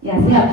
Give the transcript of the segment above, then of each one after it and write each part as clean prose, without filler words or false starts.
Ya, siap.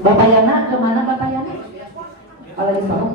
Bapak Yana, kemana Bapak Yana? Kalau di sana.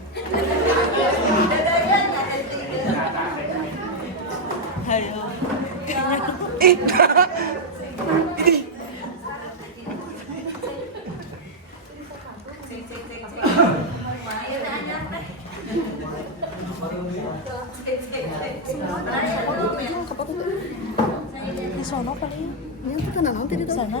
Di sono kali ya. Ini tuh tenang nanti di sana.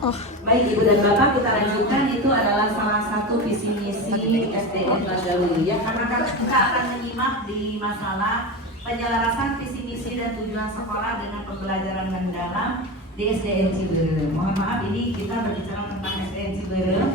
Baik Ibu dan Bapak, kita lanjutkan. Itu adalah salah satu visi misi SDN Bagawi ya. Karena kita akan menyimak di masalah penyelarasan visi misi dan tujuan sekolah dengan pembelajaran mendalam di SDN Ciberem. Mohon maaf, ini kita berbicara tentang SDN Ciberem.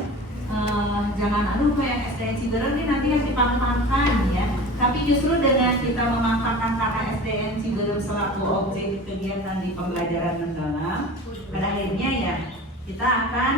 Jangan kayak SDN Ciberem ini nanti yang dipahamkan ya. Tapi justru dengan kita memanfaatkan kata SDN Ciberem selaku objek kegiatan di pembelajaran mendalam, pada akhirnya ya kita akan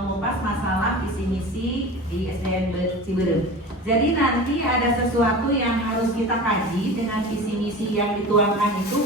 mengupas masalah visi misi di SDN Ciberem. Jadi nanti ada sesuatu yang harus kita kaji dengan visi misi yang dituangkan itu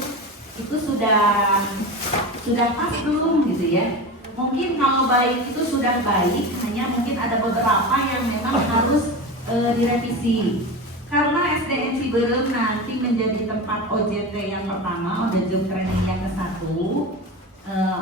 sudah pas belum gitu ya. Mungkin kalau baik itu sudah baik, hanya mungkin ada beberapa yang memang harus direvisi. Karena SDN Ciberem nanti menjadi tempat OJT yang pertama, on the job training yang ke-1,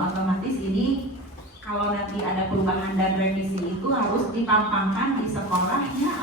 otomatis ini kalau nanti ada perubahan dan revisi itu harus dipampangkan di sekolahnya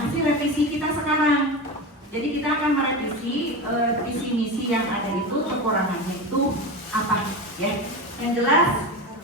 hasil revisi kita sekarang. Jadi kita akan merevisi visi misi yang ada itu, kekurangannya itu apa ya. Yang jelas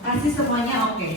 pasti semuanya oke.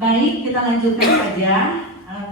Baik, kita lanjutkan saja.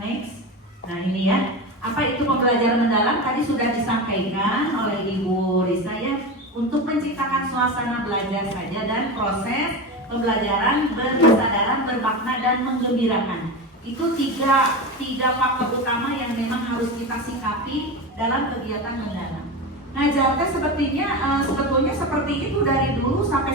Next. Nah ini ya, apa itu pembelajaran mendalam? Tadi sudah disampaikan oleh Ibu Risa ya. Untuk menciptakan suasana belajar saja dan proses pembelajaran berkesadaran, bermakna dan menggembirakan. Itu tiga faktor utama yang memang harus kita sikapi dalam kegiatan mendalam. Nah, Jalte sebetulnya seperti itu dari dulu sampai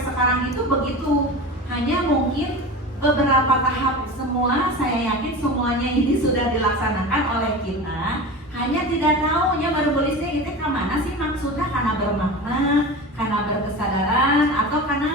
sekarang itu begitu. Hanya mungkin beberapa tahap semua, saya yakin semuanya ini sudah dilaksanakan oleh kita. Hanya tidak tahu ya baru tulisnya itu kemana sih maksudnya, karena bermakna, karena berkesadaran, atau karena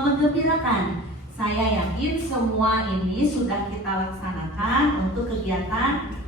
menggembirakan. Saya yakin semua ini sudah kita laksanakan untuk kegiatan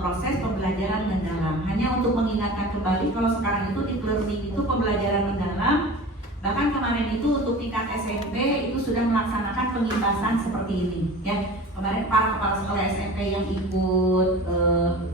proses pembelajaran mendalam. Hanya untuk mengingatkan kembali, kalau sekarang itu di learning itu pembelajaran mendalam. Bahkan kemarin itu untuk tingkat SMP itu sudah melaksanakan pengibasan seperti ini ya. Kemarin para kepala sekolah SMP yang ikut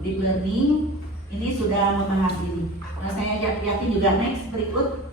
deep learning ini sudah membahas ini. Nah, saya yakin juga next berikut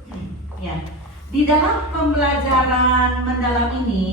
ya. Di dalam pembelajaran mendalam ini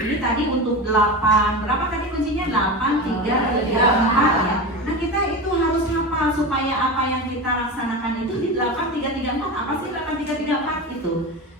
tadi untuk 8, berapa tadi kuncinya? 8, 3, 3, 4 ya. Nah kita itu harus hafal supaya apa yang kita laksanakan itu di 8, 3, 3, 4. Apa sih 8, 3, 3, 4 itu?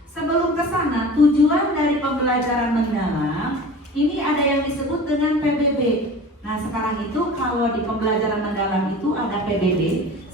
Sebelum ke sana, tujuan dari pembelajaran mendalam ini ada yang disebut dengan PBB. Nah sekarang itu kalau di pembelajaran mendalam itu ada PBB.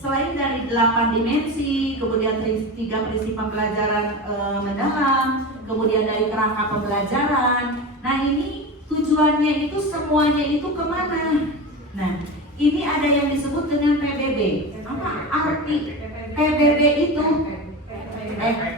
Selain dari 8 dimensi, kemudian 3 prinsip pembelajaran mendalam, kemudian dari kerangka pembelajaran. Nah ini tujuannya itu semuanya itu kemana? Nah ini ada yang disebut dengan PBB. Apa arti PBB itu?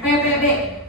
PBB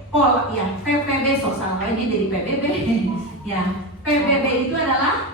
pola ya, PBB sosial ini jadi PBB ya. PBB itu adalah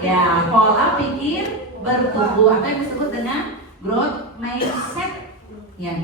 ya pola pikir bertumbuh, atau yang disebut dengan growth mindset ya.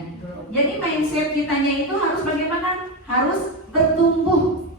Jadi mindset kitanya itu harus bagaimana? Harus bertumbuh.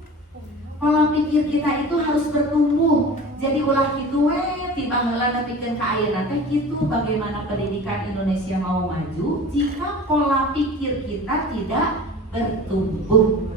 Pola pikir kita itu harus bertumbuh. Jadi ulah kitu we tiba heula nepikeun ka ayeuna teh kitu. Bagaimana pendidikan Indonesia mau maju jika pola pikir kita tidak bertumbuh?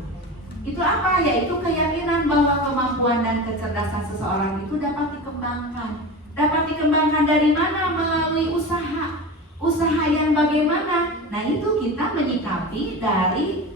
Itu apa? Yaitu keyakinan bahwa kemampuan dan kecerdasan seseorang itu dapat dikembangkan. Dapat dikembangkan dari mana? Melalui usaha. Usaha yang bagaimana? Nah itu kita menyikapi dari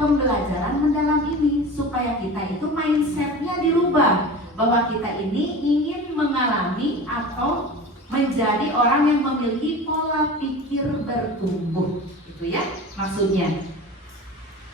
pembelajaran mendalam ini supaya kita itu mindsetnya dirubah, bahwa kita ini ingin mengalami atau menjadi orang yang memiliki pola pikir bertumbuh. Itu ya maksudnya.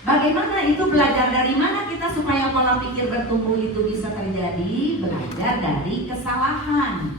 Bagaimana itu belajar dari mana kita supaya pola pikir bertumbuh itu bisa terjadi? Belajar dari kesalahan.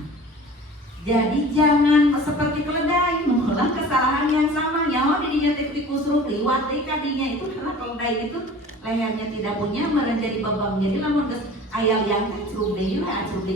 Jadi jangan seperti keledai mengulang kesalahan yang sama. Nyawa didinya tikus liwat kadinya itu karena keledai itu lehernya tidak punya menjadi babang. Jadi lamun ayam yang curug deui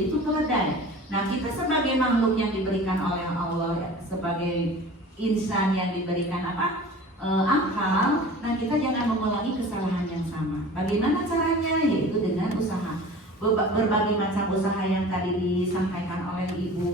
itu keledai. Nah kita sebagai makhluk yang diberikan oleh Allah, sebagai insan yang diberikan akal, nah kita jangan mengulangi kesalahan yang sama. Bagaimana caranya? Yaitu dengan usaha. Berbagai macam usaha yang tadi disampaikan oleh Ibu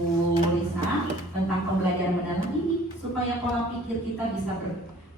Risa tentang pembelajaran mendalam ini supaya pola pikir kita bisa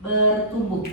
bertumbuh.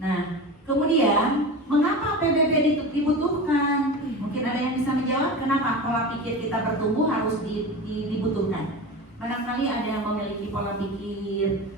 Nah, kemudian mengapa PBB dibutuhkan? Mungkin ada yang bisa menjawab kenapa pola pikir kita bertumbuh harus dibutuhkan. Barangkali ada yang memiliki pola pikir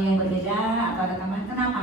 yang berbeda atau ada tambahan. Kenapa?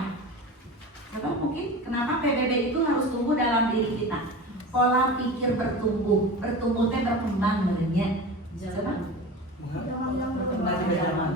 Atau mungkin kenapa PBB itu harus tumbuh dalam diri kita? Pola pikir bertumbuh teh berkembang sebenarnya. Coba.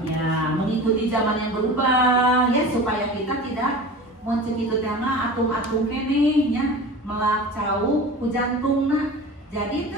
Ya, mengikuti zaman yang berubah ya, supaya kita tidak muncul itu tema atung-atung kene nya melak cau ku jantungna. Jadi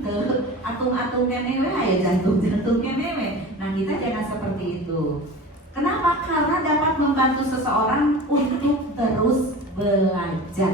teu atung-atung kene we aya jantung-jantung kene we. Nah, kita jangan seperti itu. Kenapa? Karena dapat membantu seseorang untuk terus belajar.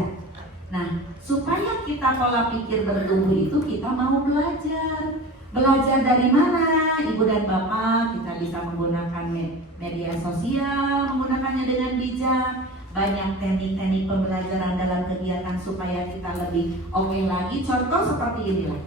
Nah, supaya kita pola pikir bertumbuh itu kita mau belajar. Belajar dari mana? Ibu dan Bapak, kita bisa menggunakan media sosial, menggunakannya dengan bijak. Banyak teknik-teknik pembelajaran dalam kegiatan supaya kita lebih oke lagi. Contoh seperti inilah.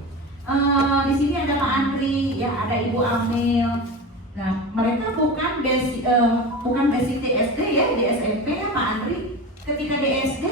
Di sini ada Pak Andri, ya, ada Ibu Amil. Nah, mereka bukan basic di SD ya, di SMP ya Pak Andri. Ketika di SD,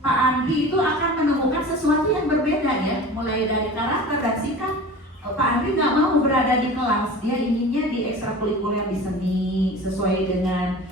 Pak Andri itu akan menemukan sesuatu yang berbeda ya, mulai dari karakter dan sikap. Pak Andri nggak mau berada di kelas, dia inginnya di ekstrakurikuler di seni sesuai dengan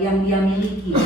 yang dia miliki.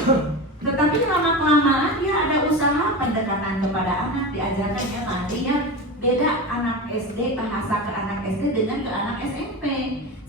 Tetapi lama-kelamaan dia ada usaha pendekatan kepada anak, diajarkan ya Pak Andri ya, beda anak SD, bahasa ke anak SD dengan ke anak SMP.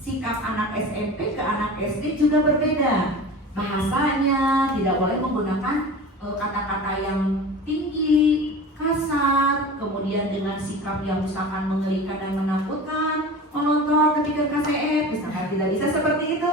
Sikap anak SMP ke anak SD juga berbeda. Bahasanya tidak boleh menggunakan kata-kata yang tinggi, kasar, kemudian dengan sikap yang misalkan mengerikan dan menakutkan, menonton ketika KCF, misalkan tidak bisa seperti itu.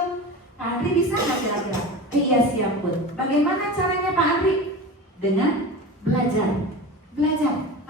Pak Andri bisa nggak kira-kira? Iya siap Bun. Bagaimana caranya Pak Andri? Dengan belajar.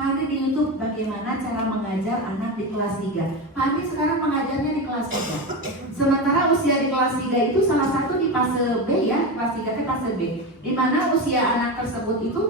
Pak Andri di YouTube bagaimana cara mengajar anak di kelas 3. Pak Andri sekarang mengajarnya di kelas 3. Sementara usia di kelas 3 itu salah satu di fase B ya, kelas 3 itu fase B. Di mana usia anak tersebut itu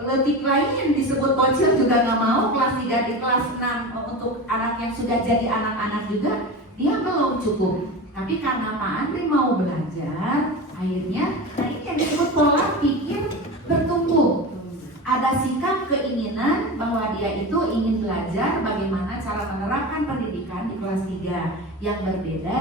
letik lain yang disebut bocil juga nggak mau, kelas 3 di kelas 6 untuk anak yang sudah jadi anak-anak juga dia belum cukup. Tapi karena Pak Andri mau belajar, akhirnya ini yang disebut pola pikir bertumbuh. Ada sikap keinginan bahwa dia itu ingin belajar bagaimana cara menerapkan pendidikan di kelas 3 yang berbeda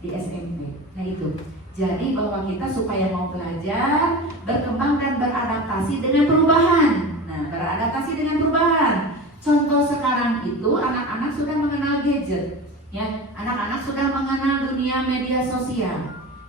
di SMP. Nah itu. Jadi bahwa kita supaya mau belajar, berkembang dan beradaptasi dengan perubahan. Nah, beradaptasi dengan perubahan. Contoh sekarang itu anak-anak sudah mengenal gadget, ya. Anak-anak sudah mengenal dunia media sosial.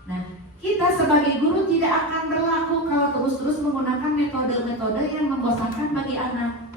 Nah, kita sebagai guru tidak akan berlaku kalau terus-terus menggunakan metode-metode yang membosankan bagi anak.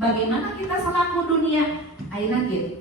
Bagaimana kita selaku dunia? Ayo gitu.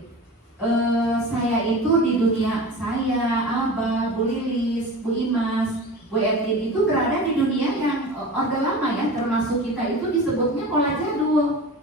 Saya itu di dunia saya, Abah, Bu Lilis, Bu Imas, Bu Edin itu berada di dunia yang orde lama ya, termasuk kita itu disebutnya pola jadul.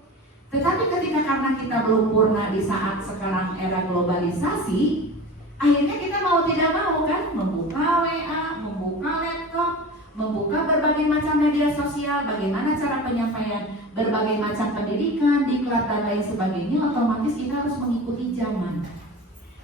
Tetapi ketika karena kita belum purna di saat sekarang era globalisasi, akhirnya kita mau tidak mau kan membuka WA, membuka laptop, membuka berbagai macam media sosial, bagaimana cara penyampaian berbagai macam pendidikan, diklat dan lain sebagainya, otomatis kita harus mengikuti zaman.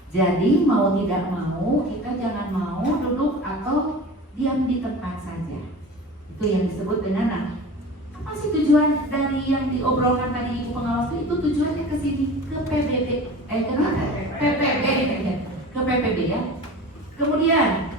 Jadi mau tidak mau, kita jangan mau duduk atau diam di tempat saja. Itu yang disebut dengan apa sih tujuan dari yang diobrolkan tadi Ibu Pengawas itu tujuannya ke sini, ke PBB, ke PPB ya. Kemudian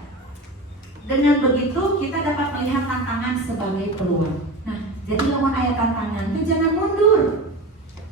dengan begitu kita dapat melihat tantangan sebagai peluang. Nah, jadi lawan ayat tantangan itu jangan mundur.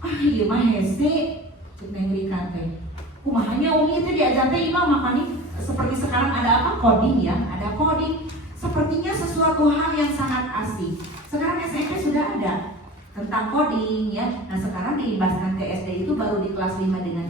Iya mah hese, neng Rika teh. Kumahanya umi itu diajar teh imam makanya seperti sekarang ada apa coding ya, ada coding. Sepertinya sesuatu hal yang sangat asik. Sekarang SMP sudah ada tentang coding ya. Nah sekarang diimbaskan ke SD itu baru di kelas 5 dengan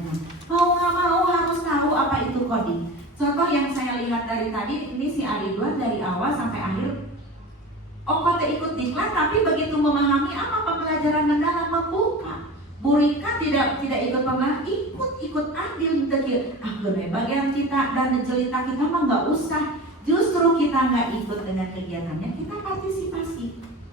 mau nggak mau harus tahu apa itu coding. Contoh yang saya lihat dari tadi ini si Ariduan dari awal sampai akhir. Okote ikut diklat tapi begitu memahami apa pembelajaran mendalam membuka. Bu Rika tidak ikut pembelajaran, ikut ambil tegir. Bagian kita dan jelita kita mah nggak usah. Justru kita nggak ikut dengan kegiatannya, kita partisipasi.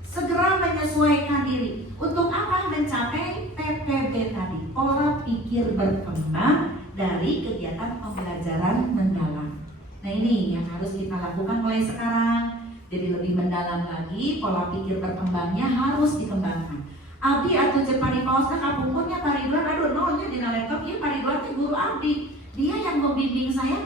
Segera menyesuaikan diri. Untuk apa? Mencapai PPB tadi, pola pikir berkembang dari kegiatan pembelajaran mendalam. Nah ini yang harus kita lakukan mulai sekarang. Jadi lebih mendalam lagi, pola pikir berkembangnya harus dikembangkan. Abdi atau Jepari pausna kapungkurnya Pak Ridwan, aduh nolnya di laptop, ya Pak Ridwan itu guru abdi. Dia yang membimbing saya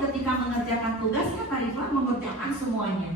ketika mengerjakan tugasnya, Pak Ridwan mengerjakan semuanya.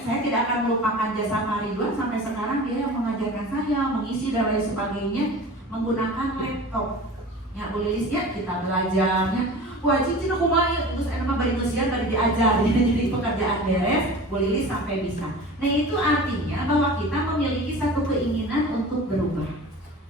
Saya tidak akan melupakan jasa Pak Ridwan sampai sekarang. Dia yang mengajarkan saya, mengisi dan lain sebagainya menggunakan laptop. Ya boleh ya kita belajarnya. Wajib cina kumaha terus enak bari ngeusian bari diajar. Jadi pekerjaan beres, boleh sampai bisa. Nah itu artinya bahwa kita memiliki satu keinginan untuk berubah.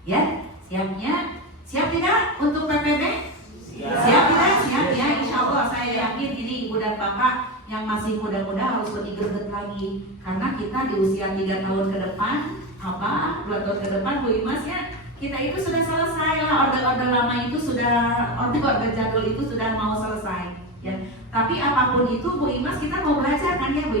Ya, siap tidak untuk PPB? Siap tidak? Siap ya. Insya Allah saya yakin ini ibu dan bapak yang masih muda-muda harus lebih greget lagi. Karena kita di usia 3 tahun ke depan, 2 tahun ke depan Bu Imas ya, kita itu sudah selesai lah, orde-orde lama itu sudah, orde-orde jadul itu sudah mau selesai ya. Tapi apapun itu Bu Imas kita mau belajar kan ya Bu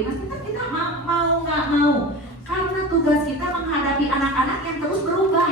Imas, kita mau nggak mau, karena tugas kita menghadapi anak-anak yang terus berubah.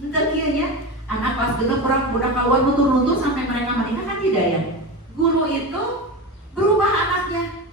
Bentar ya, anak kelas genep orang budak kawan nutur-nutur sampai mereka menikah kan tidak ya. Guru itu berubah anaknya,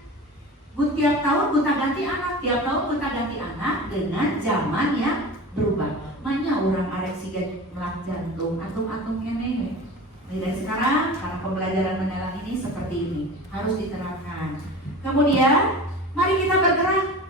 tiap tahun gonta-ganti anak, tiap tahun gonta-ganti anak dengan zaman yang berubah. Makanya orang arek siga melah jantung, atung-atung keneh. Dari sekarang, karena pembelajaran mendalam ini seperti ini harus diterapkan. Kemudian, mari kita bergerak.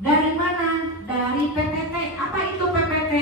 Dari mana? Dari PPT. Apa itu PPT?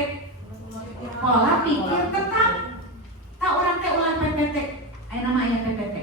Pola pikir tetap. Tak orang teh ulah PPT. Namanya PPT.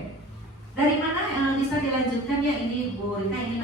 Dari mana bisa dilanjutkan ya? Ini Bu Rita, ini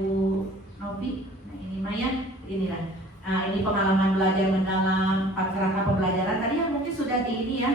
Bu Novi. Nah ini Maya, inilah. Nah, ini pengalaman belajar mendalam, 4 kerangka pembelajaran tadi yang mungkin sudah di ini ya,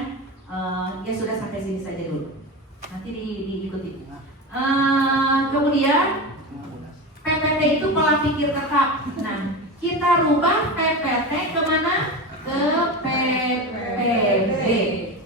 ya sudah sampai sini saja dulu. Nanti diikuti. Kemudian PPT itu pola pikir tetap. Nah, kita rubah PPT kemana? Ke PPB.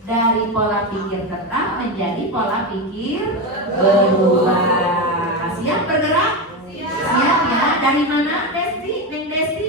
Dari pola pikir tetap menjadi pola pikir berubah. Siap bergerak? Siap ya. Dari mana?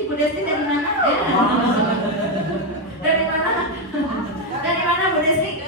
Bu Desti dari mana? Dari mana? Dari mana Bu Desti?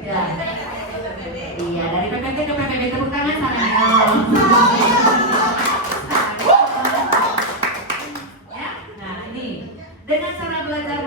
Ya. Iya, dari PPT ke PPB, tepuk tangan sana. Ya. Nah, ini dengan cara belajar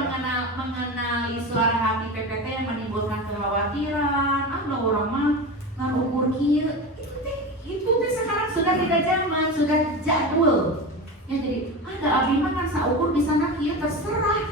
mengenali suara hati PPT yang menimbulkan kekhawatiran, orang mah ngukur kieu. Itu sekarang sudah tidak zaman, sudah jadul. Ya jadi ada abdi mah kan saukur bisa nak ya terserah,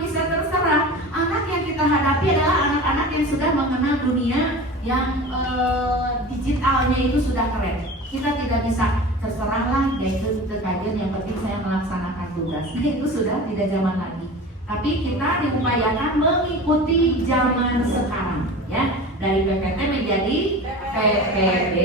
bisa terserah. Anak yang kita hadapi adalah anak-anak yang sudah mengenal dunia yang digitalnya itu sudah keren. Kita tidak bisa terserahlah, yaitu kajian yang penting saya melaksanakan tugas. Nah, itu sudah tidak zaman lagi. Tapi kita diupayakan mengikuti zaman sekarang, ya dari PPT menjadi PPB,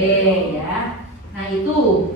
ya. Nah itu.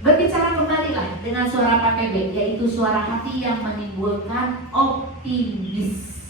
Berbicara kembalilah dengan suara PPB, yaitu suara hati yang menimbulkan optimis.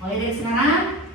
Mulai dari sekarang,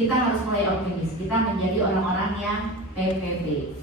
kita harus mulai optimis. Kita menjadi orang-orang yang PPB.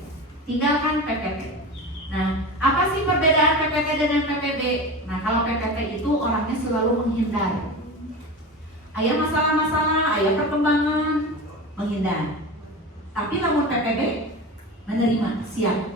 Tinggalkan PPT. Nah, apa sih perbedaan PPT dengan PPB? Nah, kalau PPT itu orangnya selalu menghindar. Aya masalah-masalah, aya perkembangan, menghindar. Tapi namun PPB menerima, siap.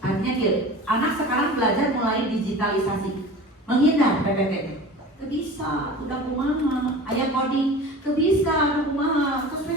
Artinya gitu, anak sekarang belajar mulai digitalisasi, menghindar PPT. Kebisa, udah kumaha, ayah coding, kebisa, udah kumaha, terus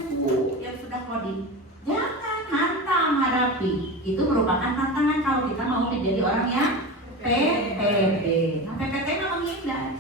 yang sudah coding. Jangan hantam hadapi, itu merupakan tantangan kalau kita mau menjadi orang yang PPT. Nah PPT memang menghindar.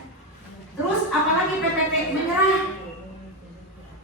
Terus apalagi PPT menyerah.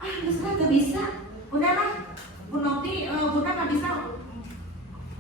Nggak bisa, udahlah, Bu Novi, Bunda nggak bisa.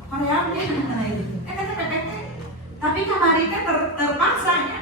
Koreanya, kata PPT. Tapi kemarin kan terpaksa ya.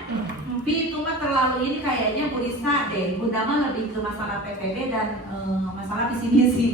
Itu mah terlalu ini kayaknya Bu Risa deh. Bunda mah lebih ke masalah PPB dan masalah visi misi.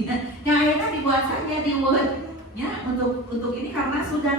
Yang akhirnya dibuat saja di Word, ya untuk ini karena sudah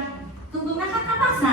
tuntunan kan terpaksa.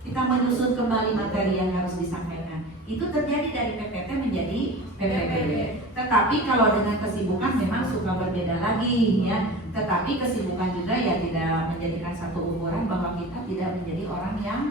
Kita menyusun kembali materi yang harus disampaikan. Itu terjadi dari PPT menjadi PPB. Tetapi kalau dengan kesibukan memang suka berbeda lagi ya. Tetapi kesibukan juga ya tidak menjadikan satu ukuran bahwa kita tidak menjadi orang yang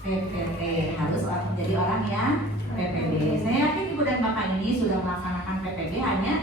PPT, harus menjadi orang yang PPB. Saya yakin Ibu dan Bapak ini sudah melaksanakan PPB, hanya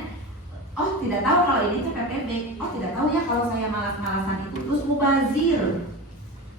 Oh tidak tahu kalau ini tuh PPB. Oh tidak tahu ya kalau saya malas-malasan itu. Terus mubazir.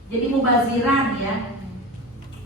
Jadi mubaziran ya.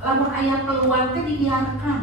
Lamun ayat peluang teh dibiarkan.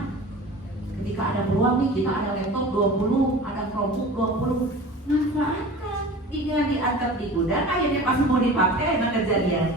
Ketika ada peluang nih, kita ada laptop 20, ada Chromebook 20, manfaatkan. Tinggal diantar di gudang, akhirnya pas mau dipakai emang kejadian.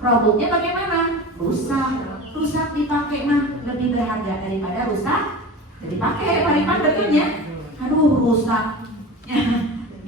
Chromebooknya bagaimana? Rusak dipakai mah lebih berharga daripada rusak dipakai. Paripan betulnya. Aduh rusak.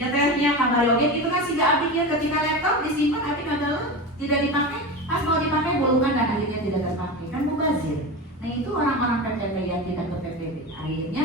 Ya tehnya kamar yoget itu kan siga abdinya ketika laptop disimpan tapi adalah tidak dipakai, pas mau dipakai bolongan dan akhirnya tidak terpakai, kan mubazir. Nah itu orang-orang PPB yang tidak ke PPB akhirnya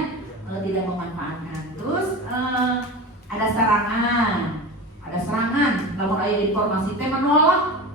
tidak memanfaatkan. Terus ada serangan, namun ayat informasi teh menolak,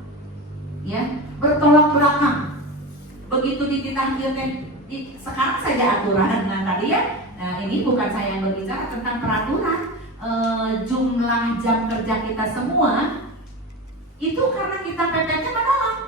ya bertolak belakang. Begitu dititah dia teh sekarang saja aturan. Nah tadi ya. Nah ini bukan saya yang berbicara tentang peraturan, jumlah jam kerja kita semua itu karena kita PPT menolak.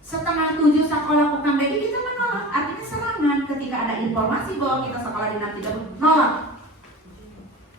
Setengah 7 sekolah bukan lagi kita menolak, artinya serangan ketika ada informasi bahwa kita sekolah dinas tidak menolak.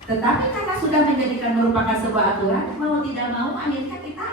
Tetapi karena sudah menjadikan merupakan sebuah aturan, mau tidak mau akhirnya kita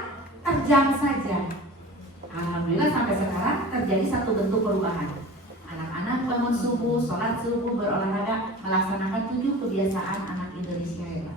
terjang saja. Alhamdulillah sampai sekarang terjadi satu bentuk perubahan. Anak-anak bangun subuh, sholat subuh, berolahraga, melaksanakan 7 kebiasaan anak Indonesia ya.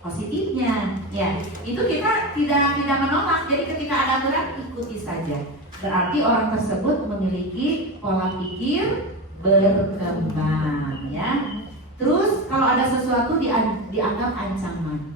Positifnya, ya itu kita tidak menolak. Jadi ketika ada aturan ikuti saja. Berarti orang tersebut memiliki pola pikir berkembang, ya. Terus kalau ada sesuatu dianggap ancaman,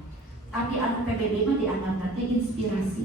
tapi anak PBB mah dianggap nanti inspirasi,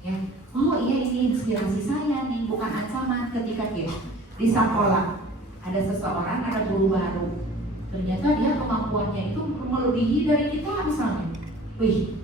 ya. Oh iya ini inspirasi saya nih, bukan ancaman. Ketika kita di sekolah ada seseorang, ada guru baru, ternyata dia kemampuannya itu melebihi dari kita misalnya. Wih,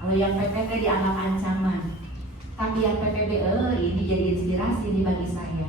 kalau yang PPT dianggap ancaman, tapi yang PPB ini jadi inspirasi nih bagi saya.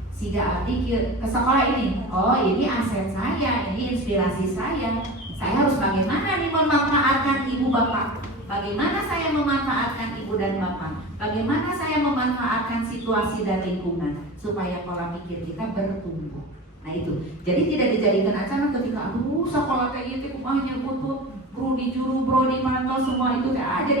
Sehingga abdi ke sekolah ini, oh ini aset saya, ini inspirasi saya. Saya harus bagaimana nih memanfaatkan ibu bapak? Bagaimana saya memanfaatkan ibu dan bapak? Bagaimana saya memanfaatkan situasi dan lingkungan supaya pola pikir kita bertumbuh. Nah itu, jadi tidak dijadikan ancaman ketika aduh sekolah kayak gitu hanya butuh bro di juru, bro di mantau semua itu jadi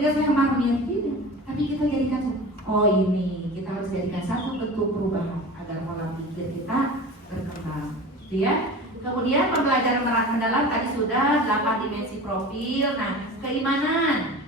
gak saya marmir tidak. Tapi kita jadikan oh ini kita harus jadikan satu bentuk perubahan agar pola pikir kita berkembang. Gitu ya. Kemudian pembelajaran mendalam tadi sudah 8 dimensi profil. Nah keimanan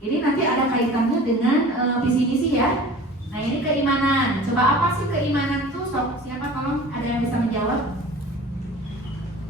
ini nanti ada kaitannya dengan visi misi ya. Nah ini keimanan. Coba apa sih keimanan itu? Siapa tolong ada yang bisa menjawab?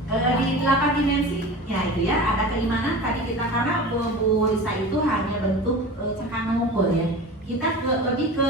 Di 8 dimensi ya itu ya ada keimanan tadi kita karena Bu Risa itu hanya bentuk cekang ngumpul ya. Kita lebih ke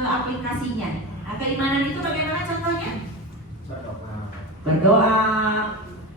aplikasinya. Nah keimanan itu bagaimana contohnya? Berdoa.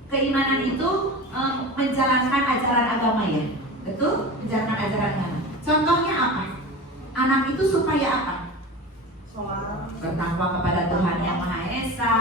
Keimanan itu menjalankan ajaran agama ya. Betul? Menjalankan ajaran agama. Contohnya apa? Anak itu supaya apa? Bertakwa kepada Tuhan Yang Maha Esa,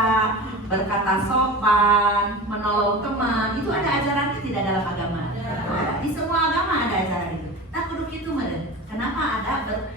berkata sopan, menolong teman. Itu ada ajarannya tidak dalam agama? Ada. Di semua agama ada ajaran itu. Tak kudu gitu meren. Kenapa ada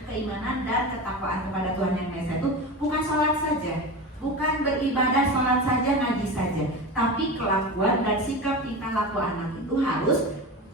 keimanan dan ketakwaan kepada Tuhan Yang Maha Esa itu bukan sholat saja, bukan beribadah sholat saja, ngaji saja, tapi kelakuan dan sikap tingkah laku anak itu harus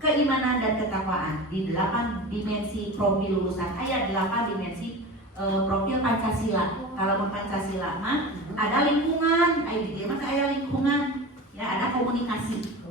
keimanan dan ketakwaan di 8 dimensi profil lulusan ayat 8 dimensi profil Pancasila. Kalau Pancasila mah ada lingkungan, dia mah ada lingkungan, ya ada komunikasi.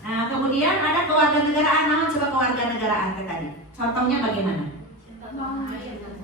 Nah kemudian ada kewarganegaraan. Nah coba kewarganegaraan tadi. Contohnya bagaimana?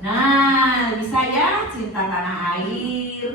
Nah bisa ya cinta tanah air,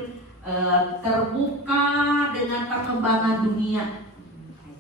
terbuka dengan perkembangan dunia.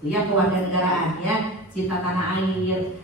Itu ya kewarganegaraan ya. Cinta tanah air,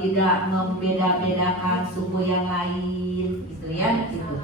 tidak membeda-bedakan suku yang lain, gitu ya, gitu.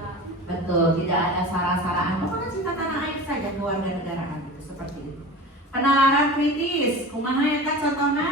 Betul, tidak ada sara-saraan. Pokoknya cinta tanah air saja kewarganegaraan gitu, seperti itu. Penalaran kritis, kumaha ya kan contohnya?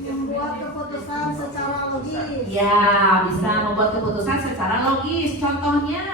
Membuat keputusan secara logis. Ya, bisa membuat keputusan secara logis. Contohnya,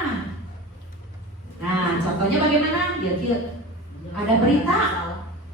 nah contohnya bagaimana? Dia ada berita.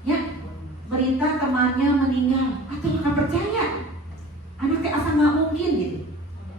Ya, berita temannya meninggal, atau nggak percaya, anaknya asal nggak mungkin gitu.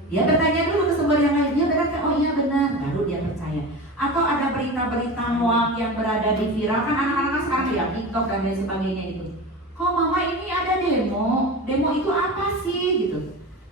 Dia bertanya dulu ke sumber yang lain, dia berkata oh iya benar, baru dia percaya. atau ada berita-berita hoax yang berada di viral kan anak-anak sekarang ya TikTok dan lain sebagainya itu. Kok mama ini ada demo itu apa sih gitu.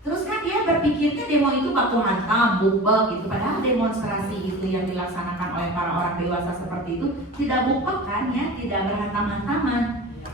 Terus kan dia berpikirnya demo itu baku hantam, bukbek gitu. Padahal demonstrasi itu yang dilaksanakan oleh para orang dewasa seperti itu tidak bukbek kan ya, tidak berhantam-hantaman.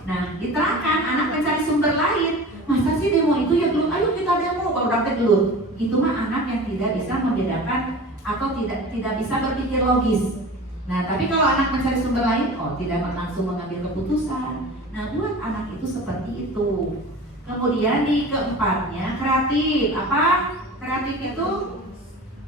Nah diterangkan anak mencari sumber lain. Masa sih demo itu ya belum, ayo kita demo, baru dapat dulu. Itu mah anak yang tidak bisa membedakan atau tidak bisa berpikir logis. Nah tapi kalau anak mencari sumber lain, tidak langsung mengambil keputusan. Nah buat anak itu seperti itu. Kemudian di keempatnya kreatif. Apa? Kreatif itu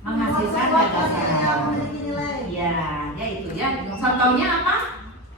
menghasilkan gagasan. Ya itu ya. Contohnya apa?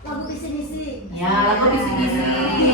Lagu visi-misi. Ya lagu visi-misi.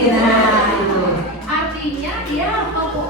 Nah itu. Artinya dia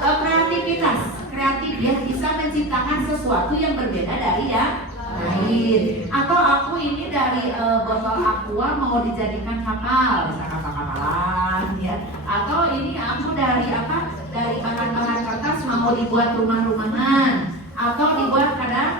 kreativitas. Kreatif dia bisa menciptakan sesuatu yang berbeda dari yang lain. Atau aku ini dari botol aqua mau dijadikan kapal, bisa kapal-kapalan ya. Atau ini aku dari apa? Dari bahan-bahan kertas mau dibuat rumah-rumahan. Atau dibuat kadang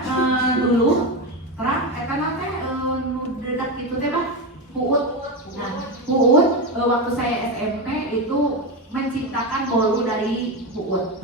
dulu terang karena teh dedak gitu teh bah puut. Nah, puut waktu saya SMP itu menciptakan bolu dari puut.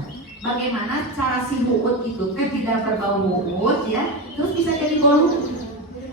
Bagaimana cara si huut itu teh tidak berbau huut ya, terus bisa jadi bolu.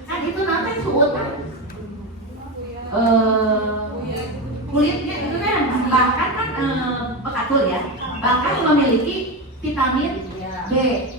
Kan itu namanya huut kan? Kulitnya itu kan bahkan kan bekatul ya, bahkan memiliki vitamin B.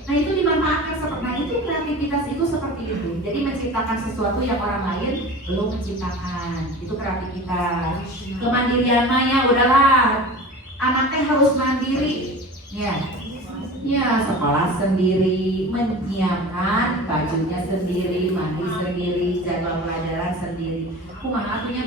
Nah itu dimanfaatkan seperti, nah itu kreativitas itu seperti itu. Jadi menciptakan sesuatu yang orang lain belum menciptakan, itu kreativitas. Kemandirian mah ya udahlah, anaknya harus mandiri. Ya, sekolah sendiri, menyiapkan bajunya sendiri, mandi sendiri, jadwal pelajaran sendiri. Kumaha punya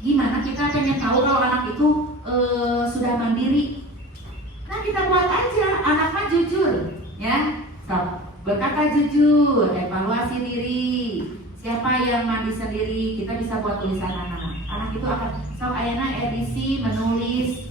gimana kita pengen tahu kalau anak itu sudah mandiri? Nah kita buat aja, anak kan jujur, ya. So, berkata jujur, evaluasi diri. Siapa yang mandi sendiri, kita bisa buat tulisan anak. Anak itu akan, so ayana edisi menulis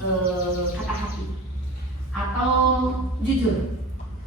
kata hati. Atau jujur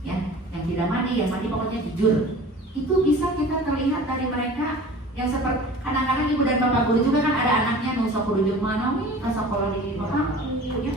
ya, yang tidak mandi, yang mandi pokoknya jujur. Itu bisa kita terlihat dari mereka yang seperti kadang-kadang ibu dan bapak guru juga kan ada anaknya nusa kurujuk mana nih ke sekolah di bapak ya.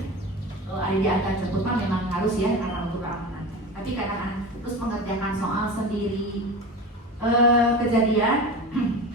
Ada diantar jemput mah memang harus ya karena untuk keamanan. Tapi kadang-kadang terus mengerjakan soal sendiri. Kejadian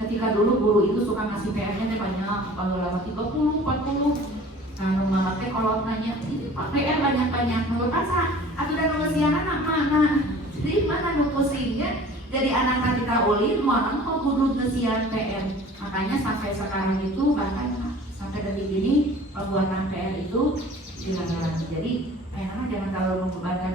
ketika dulu guru itu suka ngasih PR-nya banyak, kalau lama 30, 40. Nah, mama teh kalau nanya, ini Pak PR banyak-banyak, menurut asa, atau dan nulisan anak mana? Jadi mana nulisannya? Jadi anak kita ulin, mana mau kudu nulisan PR. Makanya sampai sekarang itu bahkan sampai detik ini pembuatan PR itu dilarang. Jadi anak jangan terlalu membebankan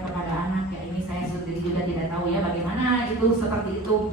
kepada anak. Ya ini saya sendiri juga tidak tahu ya bagaimana itu seperti itu.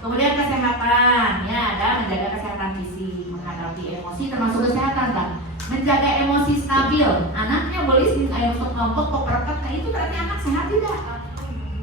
Kemudian kesehatan, ya ada menjaga kesehatan fisik, menghadapi emosi termasuk kesehatan kan. Menjaga emosi stabil, anaknya boleh sih kayak sok ngomong kok pereket, nah itu berarti anak sehat tidak?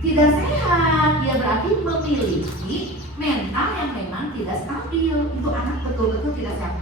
Tidak sehat, dia berarti memiliki mental yang memang tidak stabil. Itu anak betul-betul tidak sehat.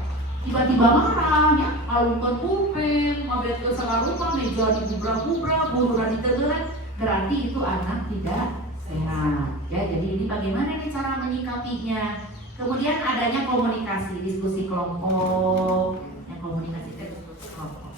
Tiba-tiba marah, ya, alungkan pulpen, mobil ke salah rumah, meja dibubrak-bubrak, bururan ditegelan, berarti itu anak tidak sehat. Ya, jadi ini bagaimana nih cara menyikapinya? Kemudian adanya komunikasi, diskusi kelompok, komunikasi kelompok.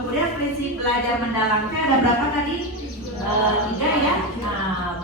Kemudian prinsip belajar mendalamnya ada berapa tadi? 3 ya.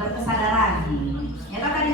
Berkesadaran. Ya kan tadi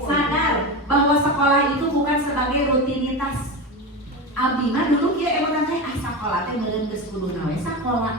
sadar bahwa sekolah itu bukan sebagai rutinitas. Abdi mah dulu dia emang teh sekolah teh meureun geus kudu nawe sekolah.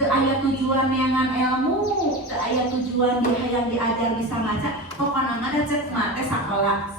Teu aya tujuan neangan ilmu, teu aya tujuan dia yang diajar bisa maca, pokokna mah da cek mah teh sekolah.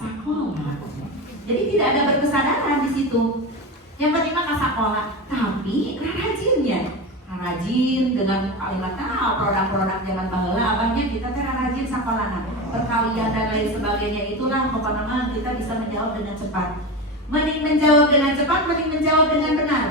Jadi tidak ada berkesadaran di situ. Yang penting mah ke sekolah, tapi rajinnya, rajin dengan kalimat produk-produk zaman baheula abangnya kita teh rajin sakolana, perkalian dan lain sebagainya itulah pokoknya mah kita bisa menjawab dengan cepat. Mending menjawab dengan cepat, mending menjawab dengan benar.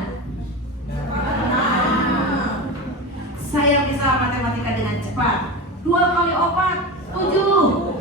Saya bisa matematika dengan cepat. 2 kali 4, 7.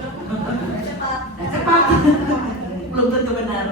Cepat. Belum tentu benar.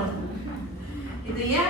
Itu ya,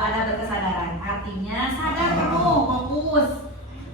ada berkesadaran. Artinya sadar penuh, fokus.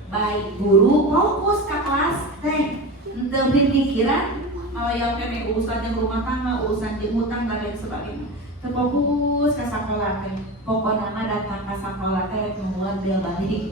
Baik guru fokus ke kelas teh. Teu pikiran yang kene urusan yang rumah tangga, urusan jeung hutang dan lain sebagainya. Terfokus ke sekolah teh. Pokoknya mah datang ke sekolah teh rek membuat bel balik.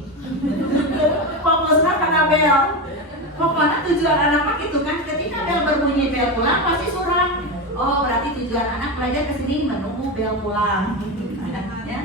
Fokusnya karena bel. Pokoknya tujuan anak mah gitu kan, ketika bel berbunyi bel pulang pasti surat. Oh berarti tujuan anak belajar ke sini menunggu bel pulang. Ya.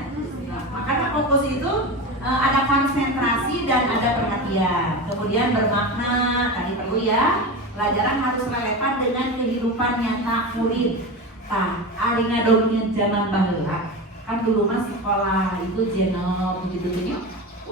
Makanya fokus itu ada konsentrasi dan ada perhatian. Kemudian bermakna, tadi perlu ya. Pelajaran harus relevan dengan kehidupan nyata murid. Tah, ari ngadongieun zaman baheula. Kan dulu mah sekolah itu jenel begitu nya.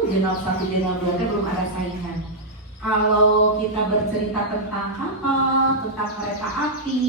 Jenel 1, jenel 2 teh belum ada saingan. Kalau kita bercerita tentang kapal, tentang kereta api,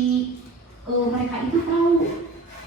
mereka itu tahu.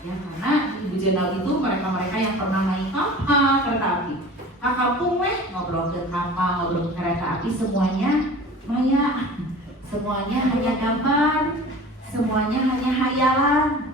Ya karena di jenel itu mereka-mereka yang pernah naik kapal, kereta api. Kampung weh ngobrol ke kapal, ngobrol ke kereta api, semuanya maya. Semuanya hanya gambar, semuanya hanya hayalan.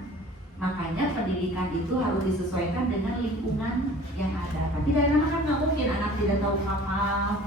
Makanya pendidikan itu harus disesuaikan dengan lingkungan yang ada. Tapi dari mana kan nggak mungkin anak tidak tahu kapal,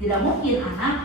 tidak mungkin anak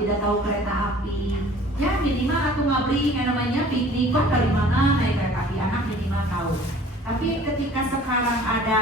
tidak tahu kereta api. Ya minimal aku ngabri yang namanya piknik kok dari mana naik kereta api, anak minimal tahu. Tapi ketika sekarang ada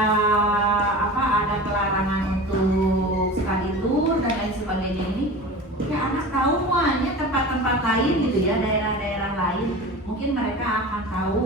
pelarangan untuk study tour dan lain sebagainya ini, ya anak tahu semuanya tempat-tempat lain gitu ya, daerah-daerah lain. Mungkin mereka akan tahu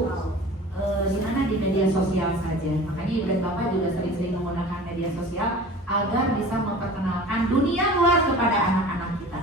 di mana di media sosial saja. Makanya ibu dan bapak juga sering-sering menggunakan media sosial agar bisa memperkenalkan dunia luar kepada anak-anak kita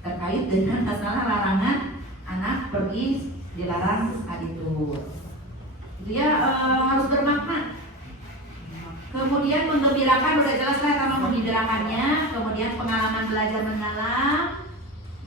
terkait dengan masalah larangan anak pergi dilarang study tour. Itu ya harus bermakna. Kemudian menggembirakan, udah jelas lah sama menggembirakannya. Kemudian pengalaman belajar mendalam.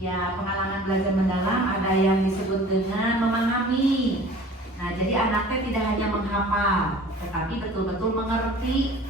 Ya pengalaman belajar mendalam ada yang disebut dengan memahami. Nah jadi anaknya tidak hanya menghafal, tetapi betul-betul mengerti.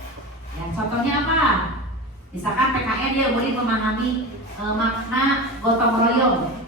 Ya contohnya apa? Misalkan PKN ya murid memahami makna gotong royong.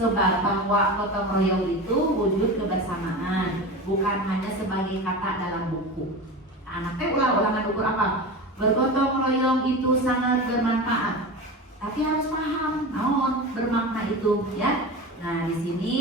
Sebab bahwa gotong royong itu wujud kebersamaan, bukan hanya sebagai kata dalam buku. Anaknya ulangan ukur apa? Bergotong royong itu sangat bermanfaat. Tapi harus paham, naon bermakna itu, ya. Nah di sini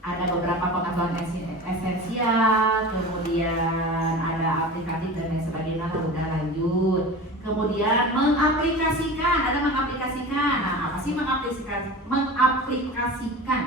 ada beberapa pengetahuan esensial, kemudian ada aplikatif dan lain sebagainya. Udah lanjut. Kemudian mengaplikasikan, ada mengaplikasikan. Nah apa sih mengaplikasikan? Mengaplikasikan,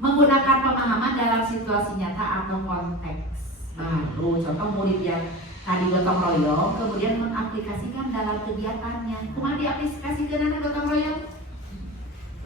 menggunakan pemahaman dalam situasi nyata atau konteks baru. Contoh murid yang tadi gotong royong, kemudian mengaplikasikan dalam kegiatannya. Kumaha diaplikasikan anak gotong royong?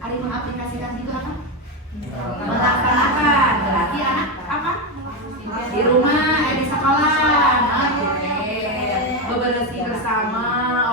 Ari mengaplikasikan itu apa? Melaksanakan. Berarti anak apa? Di rumah, di sekolah, bebersih bersama,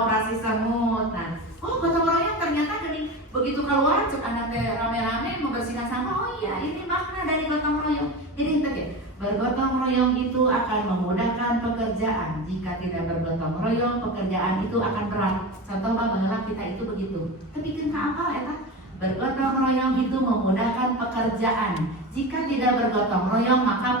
operasi semut. Nah, gotong royong ternyata gini, begitu keluar cek anak rame-rame membersihkan sampah. Oh iya, ini makna dari gotong royong. Jadi tadi bergotong royong itu akan memudahkan pekerjaan. Jika tidak bergotong royong, pekerjaan itu akan berat. Contoh bahwa kita itu begitu. Tapi kan apa ya? Bergotong royong itu memudahkan pekerjaan. Jika tidak bergotong royong, maka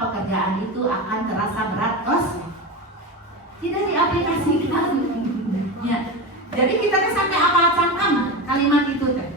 pekerjaan itu akan terasa berat. Tidak diaplikasikan. Ya. Jadi kita sampai apa cangkem kalimat itu teh.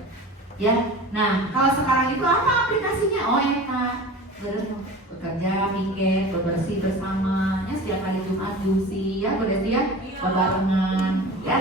Ya. Nah, kalau sekarang itu apa aplikasinya? Oh, eta. Bekerja, piket, bebersih bersama, ya setiap hari Jumat juicy, ya berarti ya barengan, ya.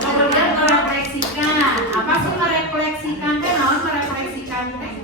Kemudian merefleksikan, apa sih merefleksikan? Naon merefleksikan teh?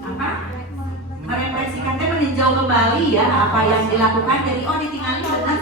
Apa? Merefleksikan teh meninjau kembali ya apa yang dilakukan. Jadi ditinggali benar,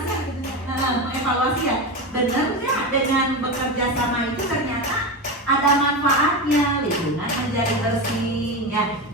evaluasi ya, benar nggak dengan bekerja sama itu ternyata ada manfaatnya, lingkungan menjadi bersih, ya.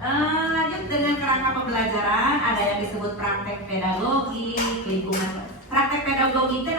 Lanjut dengan kerangka pembelajaran, ada yang disebut praktek pedagogi, lingkungan. Praktek pedagogi itu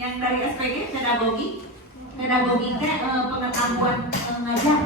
yang dari SPG pedagogi itu pengetahuan mengajar,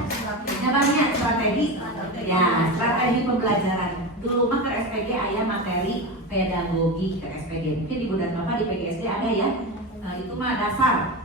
banyak strategi, ya strategi pembelajaran. Dulu mah ke SPG ayah materi pedagogi ke SPG, mungkin di Budan Bapak di PGSD ada ya, itu mah dasar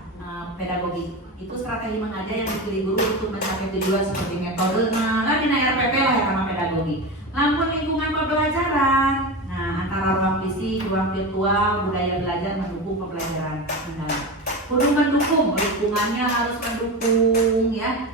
pedagogi. Itu strategi mengajar yang dipilih guru untuk mencapai tujuan seperti metode. Nah, di RPP lah ya sama pedagogi. Lampun lingkungan pembelajaran. Nah, antara ruang fisik, ruang virtual, budaya belajar mendukung pembelajaran mendalam. kudu mendukung, lingkungannya harus mendukung ya,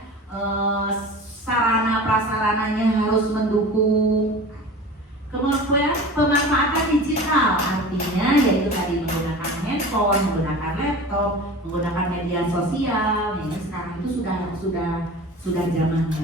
sarana prasarananya harus mendukung. Kemudian pemanfaatan digital artinya yaitu tadi menggunakan handphone, menggunakan laptop, menggunakan media sosial. Ini sekarang itu sudah zamannya.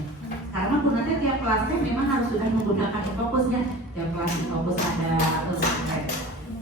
Karena gunanya tiap kelasnya memang harus sudah menggunakan e-fokusnya. Tiap kelas e-fokus ada pesantren.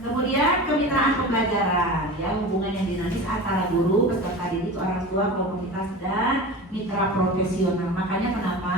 Kemudian kemitraan pembelajaran, ya hubungan yang dinamis antara guru, peserta didik, orang tua, komunitas dan mitra profesional. Makanya kenapa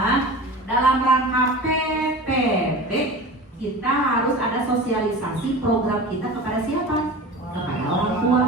dalam rangka PPP kita harus ada sosialisasi program kita kepada siapa? Kepada orang tua.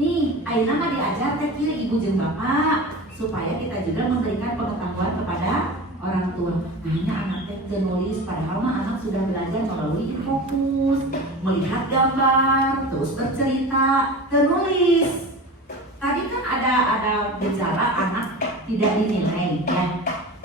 Nih, ayeuna mah diajar teh kieu ibu jeung bapak supaya kita juga memberikan pengetahuan kepada orang tua. Hanya anak teh nulis, padahal mah anak sudah belajar melalui fokus, melihat gambar, terus bercerita, ternulis. Tadi kan ada gejala anak tidak dinilai ya.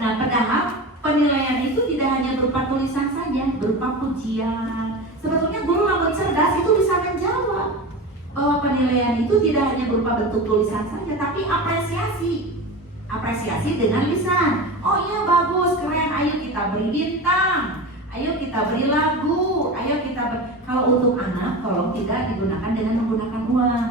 Nah, padahal penilaian itu tidak hanya berupa tulisan saja, berupa pujian. Sebetulnya guru lamun cerdas itu bisa menjawab bahwa penilaian itu tidak hanya berupa bentuk tulisan saja, tapi apresiasi. Apresiasi dengan lisan. Oh iya bagus, keren, ayo kita beri bintang, ayo kita beri lagu, ayo kita kalau untuk anak tolong tidak digunakan dengan menggunakan uang.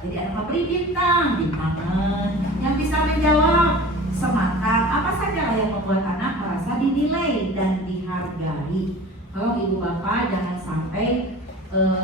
Jadi anak beri bintang, bintangan yang bisa menjawab semacam apa saja lah yang membuat anak merasa dinilai dan dihargai. Kalau ibu bapak jangan sampai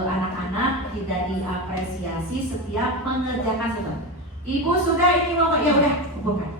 anak-anak tidak diapresiasi setiap mengerjakan sesuatu. Ibu sudah ini mau ya udah bukan.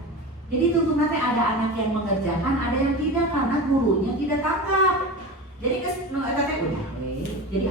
Jadi tuntunannya ada anak yang mengerjakan, ada yang tidak karena gurunya tidak tangkap. Jadi katanya udah, jadi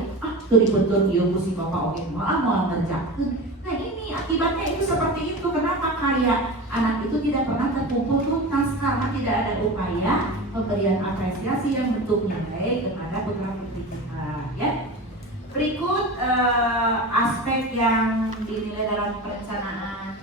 tuh dibentur dia si bapak oke mau ngerjakan. Nah ini akibatnya itu seperti itu. Kenapa karya anak itu tidak pernah terkumpul tuntas karena tidak ada upaya pemberian apresiasi yang bentuknya baik kepada putra putri kita. Ya. Berikut aspek yang dinilai dalam perencanaan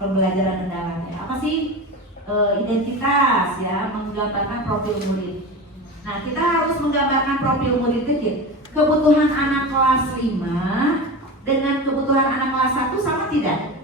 pembelajaran mendalamnya. Apa sih? Identitas ya, menggambarkan profil murid. Nah, kita harus menggambarkan profil murid itu. Kebutuhan anak kelas 5 dengan kebutuhan anak kelas 1 sama tidak?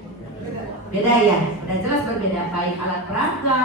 Beda ya, udah jelas berbeda. Baik alat peraga,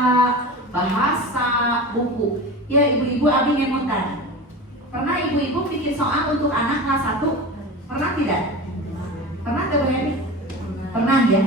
bahasa, buku. Ya ibu-ibu abi ngemutan. Pernah ibu-ibu bikin soal untuk anak kelas 1? Pernah tidak? Pernah tidak Bu? Pernah ya?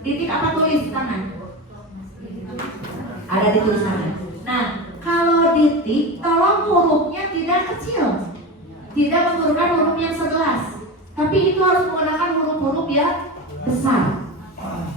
Titik apa tulis tangan? Ada di tulisannya. Nah, kalau titik, tolong hurufnya tidak kecil, tidak menggunakan huruf yang 11, tapi itu harus menggunakan huruf-huruf yang besar.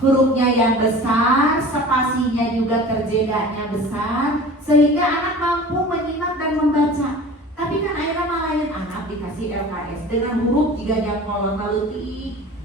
Hurufnya yang besar, spasinya juga terjedanya besar, sehingga anak mampu menyimak dan membaca. Tapi kan akhirnya malayan anak dikasih LKS dengan huruf jika yang kolot lalu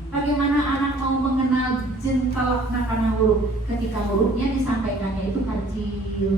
bagaimana anak mau mengenal jentelakna karena huruf ketika hurufnya disampaikannya itu kecil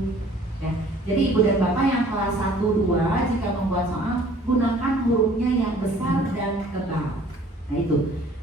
ya. Jadi ibu dan bapak yang kelas 1-2 jika membuat soal gunakan hurufnya yang besar dan tebal. Nah itu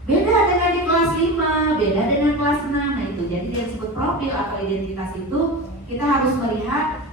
beda dengan di kelas 5, beda dengan kelas 6. Nah itu jadi dia disebut profil atau identitas itu kita harus melihat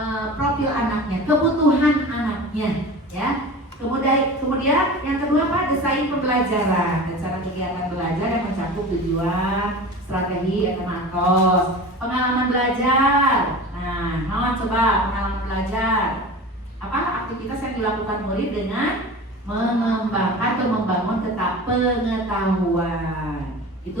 profil anaknya, kebutuhan anaknya ya. Kemudian yang kedua Pak, desain pembelajaran dan cara kegiatan belajar yang mencakup tujuan, strategi, atau pengalaman belajar. Nah, coba pengalaman belajar. Apa aktivitas yang dilakukan murid dengan mengembangkan atau membangun pengetahuan. Itu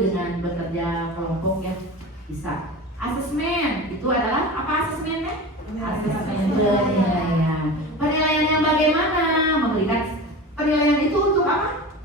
dengan bekerja kelompok ya bisa. Asesmen itu adalah apa asesmennya? Asesmen penilaian. Penilaian yang bagaimana? Memberikan penilaian itu untuk apa?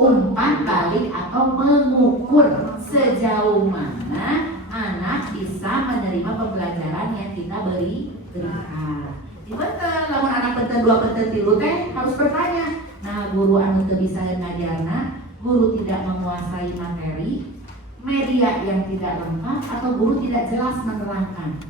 Umpan balik atau mengukur sejauh mana anak bisa menerima pembelajaran yang kita berikan. Di benten, lamun anak benten 2 benten 3 teh harus bertanya. Nah, guru anu teu bisa ngajarna, guru tidak menguasai materi, media yang tidak lengkap, atau guru tidak jelas menerangkan.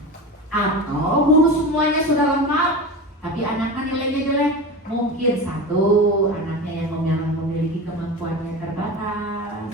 Atau guru semuanya sudah lengkap, tapi anaknya nilainya jelek. Mungkin satu anaknya yang memiliki kemampuan yang terbatas.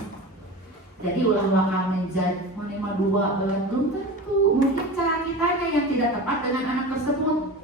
Jadi ulah bakal menjadi menerima 2 belum tentu. Mungkin cara kitanya yang tidak tepat dengan anak tersebut.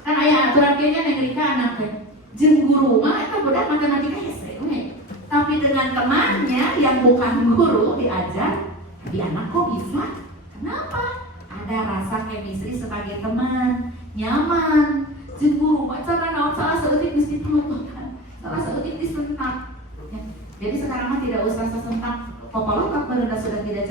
Kan aya aturan kayaknya negrika anak teh. Jeung guru mah eta budak matematika hese we. Tapi dengan temannya yang bukan guru diajar, tapi anak kok bisa? Kenapa? Ada rasa chemistry sebagai teman, nyaman. Jeung guru cara naon salah seutik geus dipelototkan, salah seutik disentak. Ya. Jadi sekarang mah tidak usah sesentak. Popolotot benar sudah tidak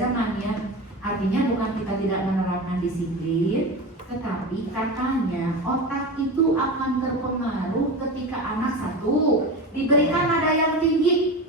zaman ya. Artinya bukan kita tidak menerapkan disiplin, tetapi katanya otak itu akan terpengaruh ketika anak satu diberikan nada yang tinggi.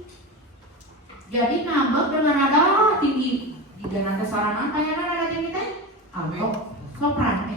Jadi ngambek dengan nada tinggi. Jika nanti sorangan kayak nada tinggi teh, alto, sopran,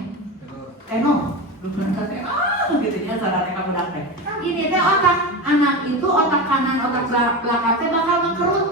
tenor, gitu ya sarannya kamu teh. Ini teh otak anak itu otak kanan otak belakang teh bakal mengkerut.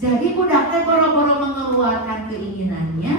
Jadi budak teh boro-boro mengeluarkan keinginannya,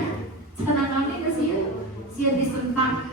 sana kami ke sieun disentak.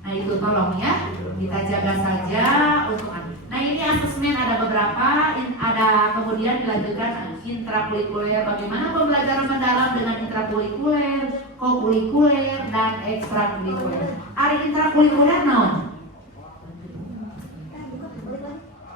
Nah itu tolong ya, kita jaga saja untuk anak. Nah ini asesmen ada beberapa, ada kemudian dilanjutkan intrakurikuler. Bagaimana pembelajaran mendalam dengan intrakurikuler, kokurikuler, dan ekstrakurikuler. Ari intrakurikuler naon?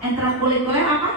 Intrakurikuler apa?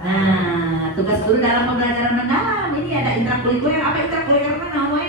Nah, tugas guru dalam pembelajaran mendalam ini ada intrakurikuler. Apa intrakurikuler naon we?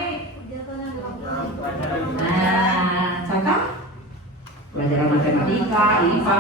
Nah, contoh pelajaran matematika, IPA,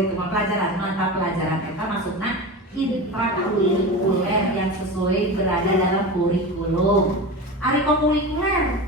itu mah pelajaran mata pelajaran kita masuknya intrakurikuler yang sesuai berada dalam kurikulum. Ari kokurikuler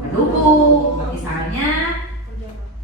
mendukung, misalnya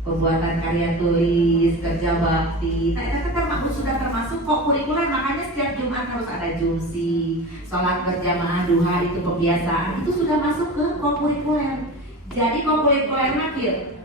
pembuatan karya tulis, kerja bakti. Nah itu sudah termasuk kokurikuler, makanya setiap Jumat harus ada jumsi, sholat berjamaah duha, itu kebiasaan, itu sudah masuk ke kokurikuler. Jadi kokurikuler makir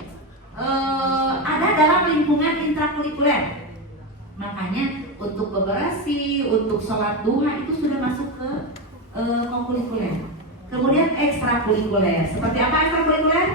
ada dalam lingkungan intrakurikuler. Makanya untuk beberasi, untuk sholat duha itu sudah masuk ke kokurikuler. Kemudian ekstrakurikuler. Seperti apa ekstrakurikuler?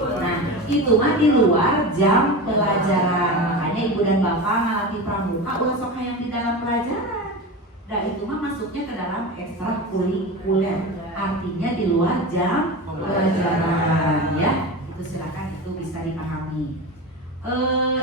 Nah, itu mah di luar jam pelajaran. Makanya ibu dan bapak ngelatih pramuka ulah sok yang di dalam pelajaran. Nah, itu mah masuknya ke dalam ekstrakurikuler. Artinya di luar jam pelajaran ya. Itu silakan itu bisa dipahami.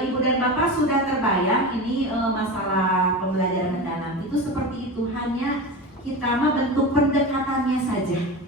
Ibu dan bapak sudah terbayang ini masalah pembelajaran mendalam itu seperti itu, hanya kita mah bentuk pendekatannya saja.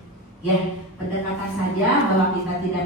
Ya, pendekatan saja bahwa kita tidak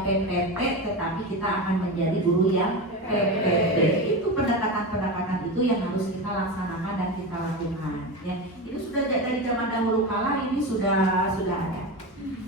PPT, tetapi kita akan menjadi guru yang PPT. Itu pendekatan-pendekatan itu yang harus kita laksanakan dan kita lakukan. Ya, itu sudah dari zaman dahulu kala ini sudah ada.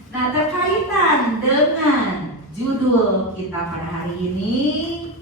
Nah, terkaitan dengan judul kita pada hari ini,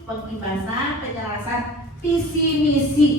pengibasan penjelasan visi misi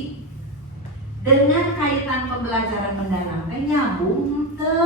dengan kaitan pembelajaran mendalam, nyambung ke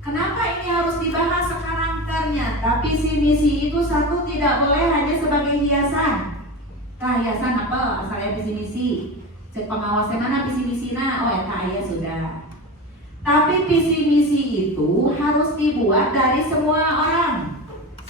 kenapa ini harus dibahas sekarang. Ternyata visi misi itu satu tidak boleh hanya sebagai hiasan. Nah, hiasan apa? Asalnya visi misi. Cek pengawasnya mana visi misi nah? Oh ya, kaya sudah. Tapi visi misi itu harus dibuat dari semua orang.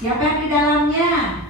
Siapa yang di dalamnya?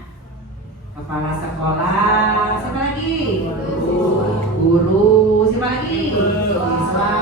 Kepala sekolah. Siapa lagi? Guru. Siapa lagi? Siswa,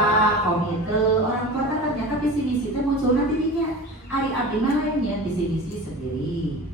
komite, orang tua. Ternyata visi misi itu muncul dirinya. Ari abdi lainnya visi misi sendiri.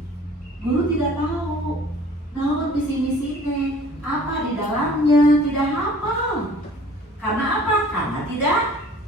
Guru tidak tahu. Namun visi misinya apa di dalamnya tidak hafal. Karena apa? Karena tidak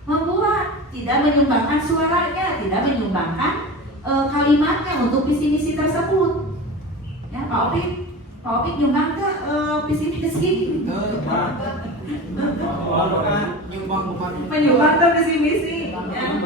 membuat, tidak menyumbangkan suaranya, tidak menyumbangkan kalimatnya untuk visi misi tersebut. Ya, Pak Opik nyumbang ke visi misi. Menyumbang ke visi misi. Ya.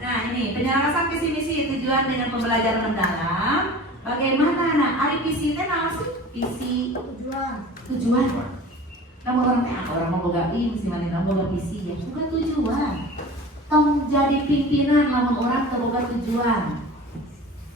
Nah ini penyelarasan visi misi tujuan dengan pembelajaran mendalam. Bagaimana? Nah, ari visi teh naon sih? Visi tujuan. Kamu orang teh orang mau boga visi, mana boga visi ya. Bukan tujuan. Tong jadi pimpinan lamun orang teu boga tujuan.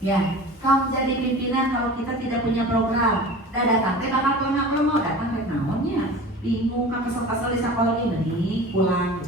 Ya, kamu jadi pimpinan kalau kita tidak punya program. Datang teh bakal kelengah-kelengah, datang teh naonnya. Bingung kan kesel-kesel di sekolah ini pulang.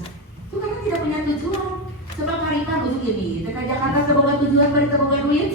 Itu karena tidak punya tujuan. Coba karikan ujung ini, ke Jakarta teboga tujuan bari teboga duit.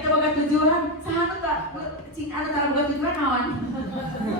Teboga tujuan, sahana tak cing anu tara boga tujuan naon?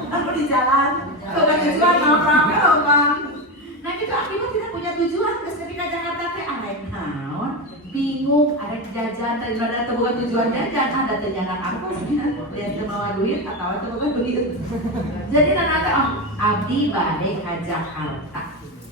Aku di jalan, teboga tujuan naon rame. Nah itu akibat tidak punya tujuan, terus ketika Jakarta teh aneh naon, bingung, ada jajan, ada bukan tujuan jajan, ada ternyata apa sih? Lihat bawa duit atau itu bukan duit. Jadi nanti abdi bade ke Jakarta.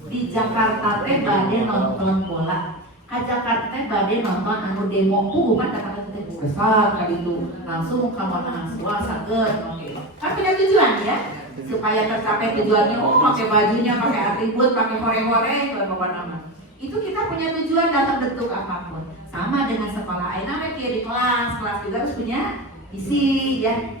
Di Jakarta teh bade nonton bola. Ke Jakarta teh bade nonton anu demo bukan kata-kata teh besar kali itu. Langsung ka mana suasakeun oke. Kan punya tujuan ya. Supaya tercapai tujuannya, pakai bajunya, pakai atribut, pakai hore-hore, pokoknya nama. Itu kita punya tujuan dalam bentuk apapun. Sama dengan sekolah. Enak di kelas juga harus punya misi ya.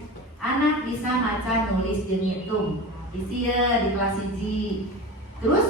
Anak bisa baca, nulis, jeung ngitung. Misi ya di kelas 1. Terus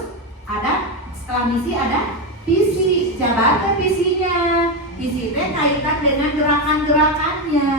ada setelah misi ada visi. Coba visinya. Visi teh kaitan dengan gerakan-gerakannya.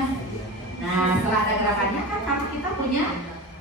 Nah, setelah ada gerakannya kan kita punya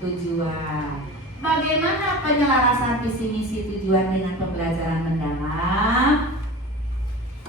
tujuan. Bagaimana penyelarasan visi misi tujuan dengan pembelajaran mendalam?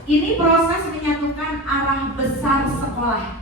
Ini proses menyatukan arah besar sekolah.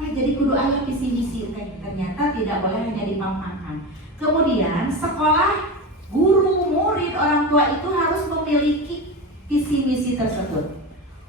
Jadi kudu aya visi misi ternyata tidak boleh hanya dipampangkan. Kemudian sekolah, guru, murid, orang tua itu harus memiliki visi misi tersebut.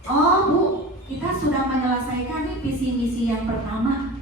Oh Bu, kita sudah menyelesaikan nih visi misi yang pertama.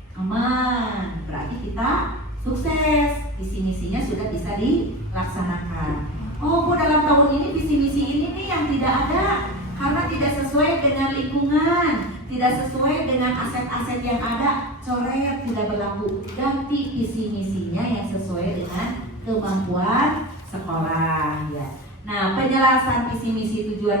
Aman, berarti kita sukses, visi misinya sudah bisa dilaksanakan. Oh Bu, dalam tahun ini visi misi ini nih yang tidak ada karena tidak sesuai dengan lingkungan, tidak sesuai dengan aset-aset yang ada, coret, tidak berlaku. Ganti visi misinya yang sesuai dengan kemampuan sekolah ya. Nah, penjelasan visi misi tujuan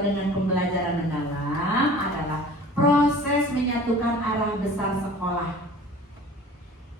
dengan pembelajaran mendalam adalah proses menyatukan arah besar sekolah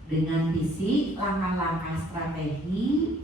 dengan visi, langkah-langkah strategi,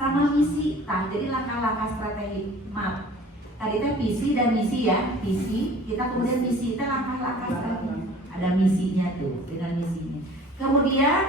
sama misi. Jadi langkah-langkah strategi, maaf. Tadi teh visi dan misi ya, visi. Kita kemudian misi itu langkah-langkah strategi. Ada misinya tuh, dengan misinya. Kemudian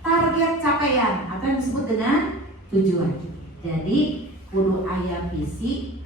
target capaian atau yang disebut dengan tujuan. Jadi kudu aya visi,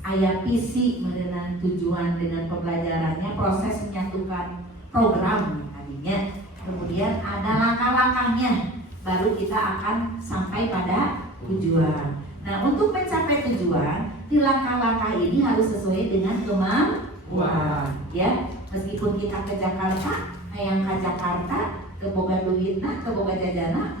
aya visi dengan tujuan dengan pembelajarannya, proses menyatukan program tadinya. Kemudian ada langkah-langkahnya, baru kita akan sampai pada tujuan. Nah, untuk mencapai tujuan, di langkah-langkah ini harus sesuai dengan kemampuan. Ya, meskipun kita ke Jakarta, yang ke Jakarta, ke boga duitna, ke boga jajana,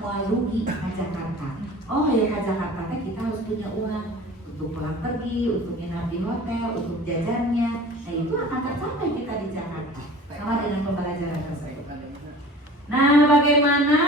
mau rugi ke Jakarta. Oh ya, ke Jakarta kita harus punya uang untuk pulang pergi, untuk nginap di hotel, untuk jajannya. Nah, itu akan tercapai kita di Jakarta. Sama dengan pembelajaran tersebut. Nah, bagaimana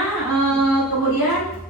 kemudian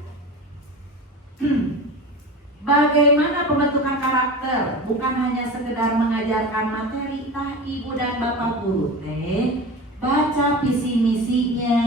bagaimana pembentukan karakter? Bukan hanya sekedar mengajarkan materi, tah ibu dan bapak guru baca visi misinya.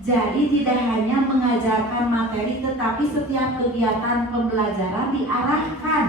Jadi tidak hanya mengajarkan materi, tetapi setiap kegiatan pembelajaran diarahkan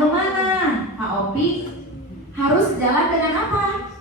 kemana? Pak Opi harus jalan dengan apa?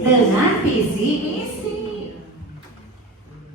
Dengan visi misi.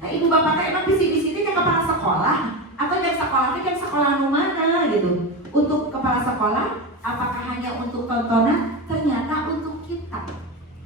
Nah, ibu bapak teh emang visi-visi itu yang kepala sekolah atau yang sekolah mana gitu. Untuk kepala sekolah, apakah hanya untuk tontonan? Ternyata untuk kita,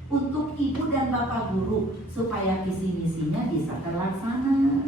untuk ibu dan bapak guru, supaya visi misinya bisa terlaksana.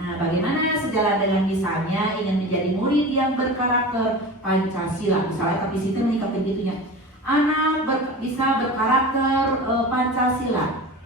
Nah, bagaimana sejalan dengan misalnya ingin menjadi murid yang berkarakter Pancasila, misalnya tapi situ menikah begitunya, anak bisa berkarakter Pancasila.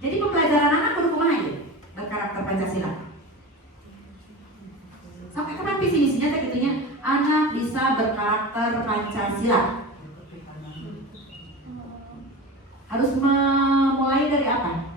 Jadi pembelajaran anak kudu kumaha ya? Berkarakter Pancasila. Sampai kapan visi misinya kayak gitunya? Anak bisa berkarakter Pancasila. Harus memulai dari apa?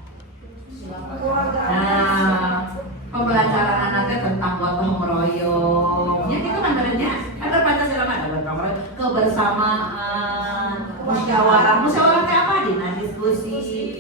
Nah, pembelajaran anaknya tentang gotong royong. Ya itu kan sebenarnya ada Pancasila ada gotong royong, kebersamaan, musyawarah teh apa? Dina diskusi.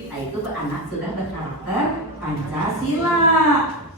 Nah, itu anak sudah berkarakter Pancasila.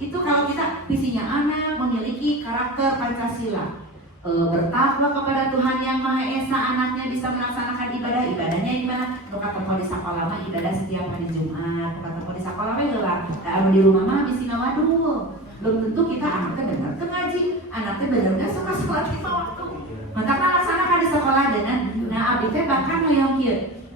Itu kalau kita visinya anak memiliki karakter Pancasila, bertakwa kepada Tuhan Yang Maha Esa, anaknya bisa melaksanakan ibadahnya gimana? Nuka tempo di sekolah mah ibadah setiap hari Jumat, nuka tempo di sekolah mah heula. Da di rumah mah bisi ngawaduh. Belum tentu kita anaknya bener ke ngaji, anaknya bener gak suka sholat 5 waktu. Maka laksanakan di sekolah dengan abdi teh bahkan hoyong kieu.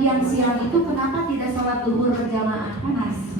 Yang siang itu kenapa tidak sholat zuhur berjamaah? Panas.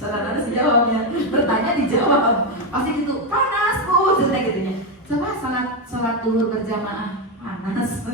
Saudara harus jawabnya, bertanya dijawab. Pasti gitu, panas Bu, sudah gitunya. Coba sholat zuhur berjamaah panas.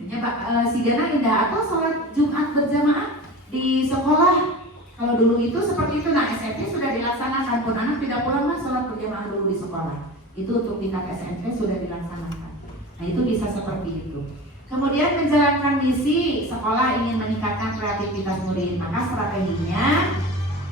Intinya Pak, sigana indah atau sholat Jumat berjamaah di sekolah. Kalau dulu itu seperti itu, nah SMP sudah dilaksanakan pun anak tidak pulang mas sholat berjamaah dulu di sekolah. Itu untuk tingkat SMP sudah dilaksanakan. Nah itu bisa seperti itu. Kemudian menjalankan misi sekolah ingin meningkatkan kreativitas murid, maka strateginya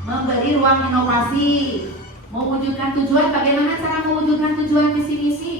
memberi ruang inovasi, mewujudkan tujuan. Bagaimana cara mewujudkan tujuan visi misi?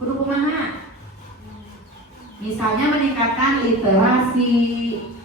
Kudu kumaha? Misalnya meningkatkan literasi,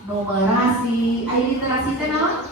numerasi. Ayo literasi itu naon?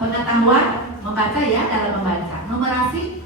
Pengetahuan membaca ya, dalam membaca. Numerasi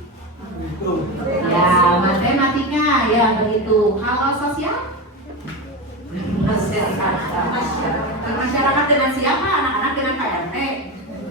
ya, matematika ya begitu. Kalau sosial? Masyarakat dengan siapa? Anak-anak dengan KRT.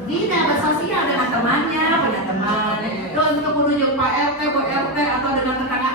Tidak bersosial dengan temannya, punya teman. Terus untuk menuju Pak RT, Bu RT atau dengan tetangga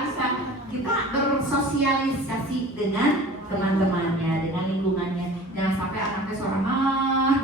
kita bersosialisasi dengan teman-temannya, dengan lingkungannya. Jangan sampai anaknya seorang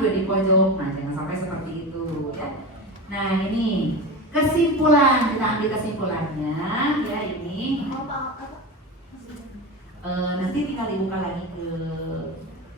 dua di pojok. Nah, jangan sampai seperti itu ya. Nah, ini kesimpulan, kita ambil kesimpulannya ya ini. Nanti tinggal dibuka lagi ke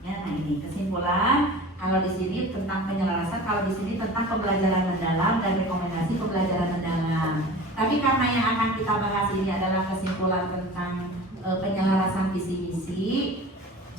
ya. Nah, ini kesimpulan. Kalau di sini tentang penyelarasan, kalau di sini tentang pembelajaran mendalam dan rekomendasi pembelajaran mendalam. Tapi karena yang akan kita bahas ini adalah kesimpulan tentang penyelarasan visi misi,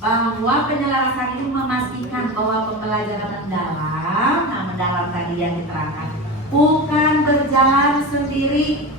bahwa penyelarasan ini memastikan bahwa pembelajaran mendalam, nah mendalam tadi yang diterangkan, bukan berjalan sendiri,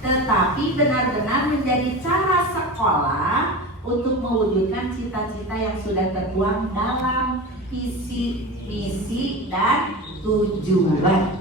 tetapi benar-benar menjadi cara sekolah untuk mewujudkan cita-cita yang sudah tertuang dalam visi, misi, dan tujuan.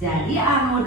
Jadi anu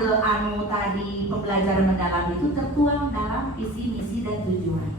tadi pembelajaran mendalam itu tertuang dalam visi, misi, dan tujuan.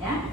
Ya.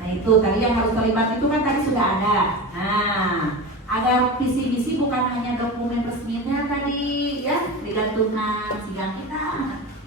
Nah itu tadi yang harus terlibat itu kan tadi sudah ada. Nah, agar visi misi bukan hanya dokumen resminya tadi ya digantungkan sehingga kita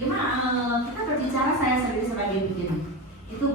gimana kita berbicara saya sendiri sebagai bikin itu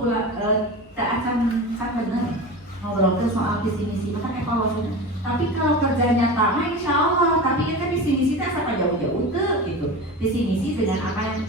tak akan benar ngobrol soal visi misi maka evaluasinya. Tapi kalau kerjanya sama insya Allah, tapi kan visi misi itu sampai jauh-jauh tuh gitu. Visi misi dengan apa yang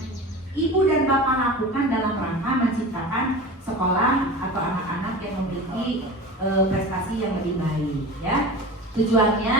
ibu dan bapak lakukan dalam rangka menciptakan sekolah atau anak-anak yang memiliki prestasi yang lebih baik ya. Tujuannya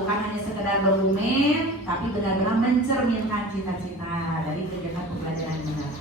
bukan hanya sekedar berlumen, tapi benar-benar mencerminkan cita-cita dari kegiatan pembelajaran benar.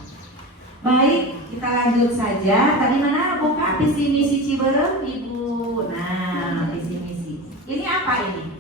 Baik, kita lanjut saja. Tadi mana buka visi misi Ciberem, Ibu? Nah, visi misi. Ini apa ini?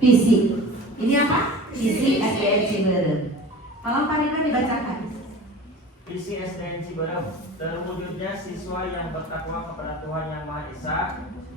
Visi. Ini apa? Visi SDN Ciberem. Tolong Pak Ridwan dibacakan. Visi SDN Ciberem, terwujudnya siswa yang bertakwa kepada Tuhan Yang Maha Esa,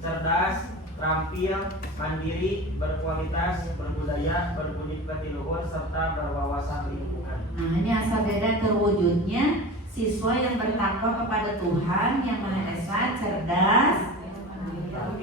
cerdas, terampil, mandiri, berkualitas, berbudaya, berbudi pekerti luhur, serta berwawasan lingkungan. Nah, ini asal beda terwujudnya siswa yang bertakwa kepada Tuhan Yang Maha Esa, cerdas,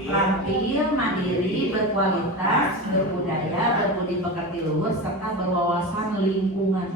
terampil, mandiri, berkualitas, berbudaya, berbudi pekerti luhur, serta berwawasan lingkungan.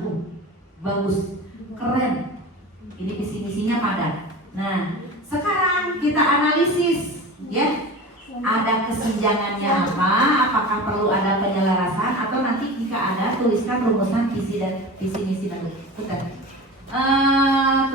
Bagus, keren. Ini visi misinya padat. Nah, sekarang kita analisis, ya. Ada kesenjangannya apa? Apakah perlu ada penyelarasan atau nanti jika ada tuliskan rumusan visi dan visi misi nanti.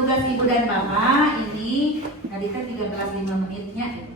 Tugas ibu dan bapak ini tadi kan 13.5 menitnya.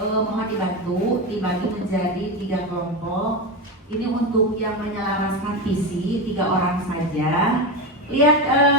Mohon dibantu dibagi menjadi 3 kelompok. Ini untuk yang menyelaraskan visi 3 orang saja. Lihat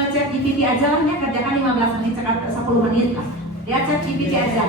chat GPT aja lah ya, kerjakan 15 menit, 10 menit lah. Lihat chat GPT aja.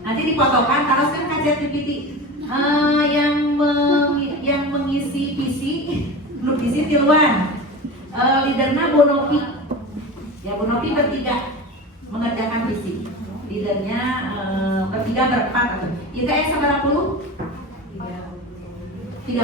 Nanti dipotokan, teruskan ke chat GPT yang mengisi visi, belum visi tiluan. Leadernya Bonopi. Ya Bonopi bertiga mengerjakan visi. Leadernya bertiga berempat atau ya kayak seberapa puluh? 30,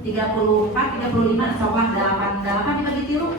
34, 35, soklah 8 dibagi tiru.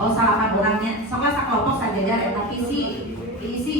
Oh salah orangnya, soklah sakelompok saja ya. Eta visi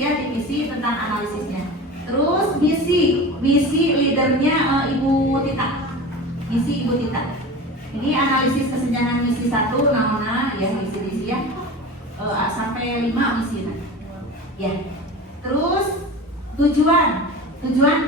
ya, divisi tentang analisisnya. Terus misi leadernya Ibu Tita. Misi Ibu Tita. Ini analisis kesenjangan misi 1 naona ya misi ya. Sampai 5 misi nah. Ya. Terus tujuan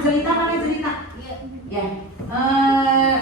cerita mana cerita? Ya.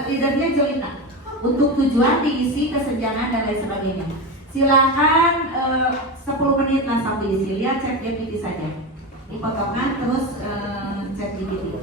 Leadernya cerita. Untuk tujuan diisi kesenjangan dan lain sebagainya. Silakan 10 menit lah sampai diisi. Lihat ChatGPT saja. Dipotongkan terus ChatGPT.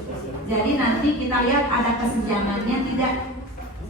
Jadi nanti kita lihat ada kesenjangannya tidak.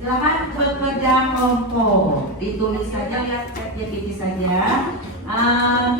Silakan bekerja kelompok. Ditulis saja, lihat ChatGPT saja.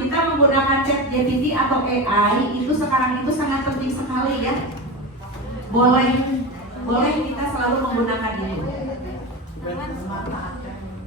Kita menggunakan ChatGPT atau AI itu sekarang itu sangat penting sekali ya. Boleh kita selalu menggunakan itu.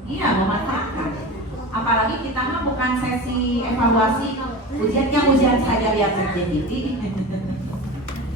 Iya, memanfaatkan. Apalagi kita mah bukan sesi evaluasi, ujian saja lihat ChatGPT.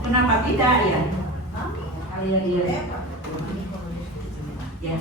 Kenapa tidak ya? Kalian lihat. Ya.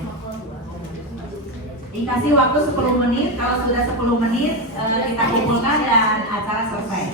Dikasih waktu 10 menit, kalau sudah 10 menit kita kumpulkan dan acara selesai.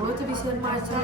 Oh, itu bisa macam.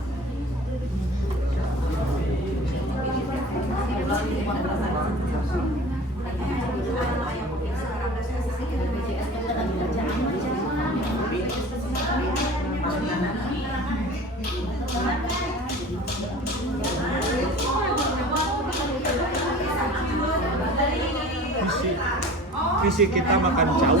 Misi kita makan jauh.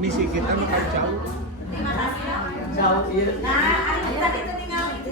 Misi kita makan jauh. Jauh, iya. Nah, tadi itu tinggal itu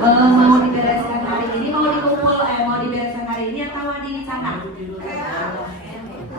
Mau dibereskan hari ini, mau dibereskan hari ini atau dicanang?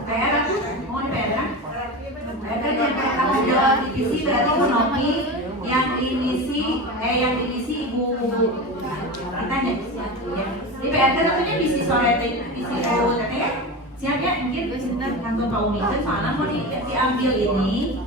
PR aku mau di PR kan? PR kan yang kayak kamu jawab divisi berarti Monomi yang divisi ibu kitanya ya. Di PR kan namanya divisi sore divisi ibu tete ya. Siap ya mungkin kantor Pak Umi kan soalnya mau diambil ini.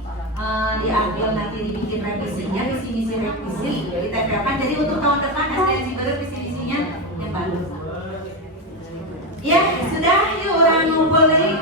Diambil nanti dibikin revisinya, visi misi revisi ditempelkan. Jadi untuk tahun depan SDN baru visi misinya yang baru. Ya sudah, yuk orang ngumpul nih.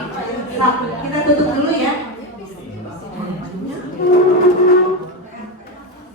Kita tutup dulu ya.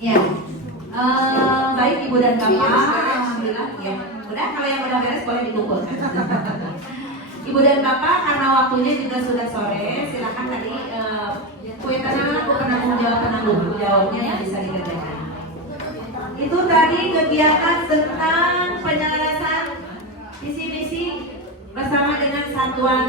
Ya, baik Ibu dan Bapak, alhamdulillah ya. Udah kalau yang udah beres boleh dikumpul. Ibu dan Bapak, karena waktunya juga sudah sore, silakan tadi penanggung jawabnya yang bisa dikerjakan. Itu tadi kegiatan tentang penyelesaian visi misi bersama dengan satuan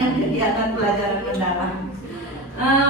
kegiatan pelajaran mendalam.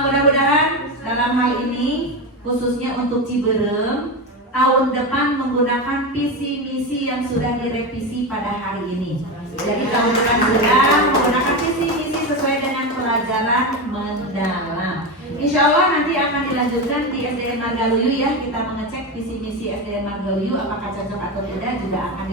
Mudah-mudahan dalam hal ini khususnya untuk Ciberem tahun depan menggunakan visi misi yang sudah direvisi pada hari ini. Jadi tahun depan sudah menggunakan visi misi sesuai dengan pelajaran mendalam. Insya Allah nanti akan dilanjutkan di SDN Margaluyu ya, kita mengecek visi misi SDN Margaluyu apakah cocok atau tidak, juga akan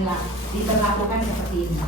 diberlakukan seperti ini.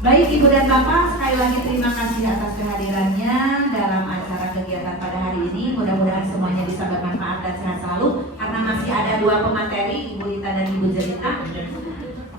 Baik Ibu dan Bapak, sekali lagi terima kasih atas kehadirannya dalam acara kegiatan pada hari ini. Mudah-mudahan semuanya bisa bermanfaat dan sehat selalu, karena masih ada 2 pemateri, Ibu Lita dan Ibu Jelita.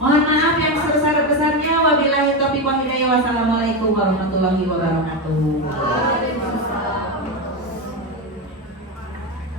Mohon maaf yang sebesar-besarnya. Wabillahi taufiq wal hidayah. Wassalamualaikum warahmatullahi wabarakatuh.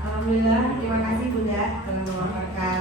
Alhamdulillah, terima kasih Bunda telah memaparkan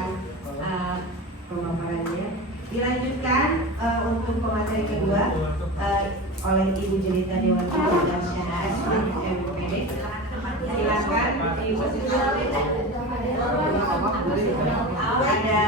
pemaparannya. Dilanjutkan untuk pemateri kedua oleh Ibu Jelita Dewan Pembina Syana MPD. Silakan Ibu. Ada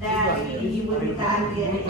dari Ibu Rita Andriani.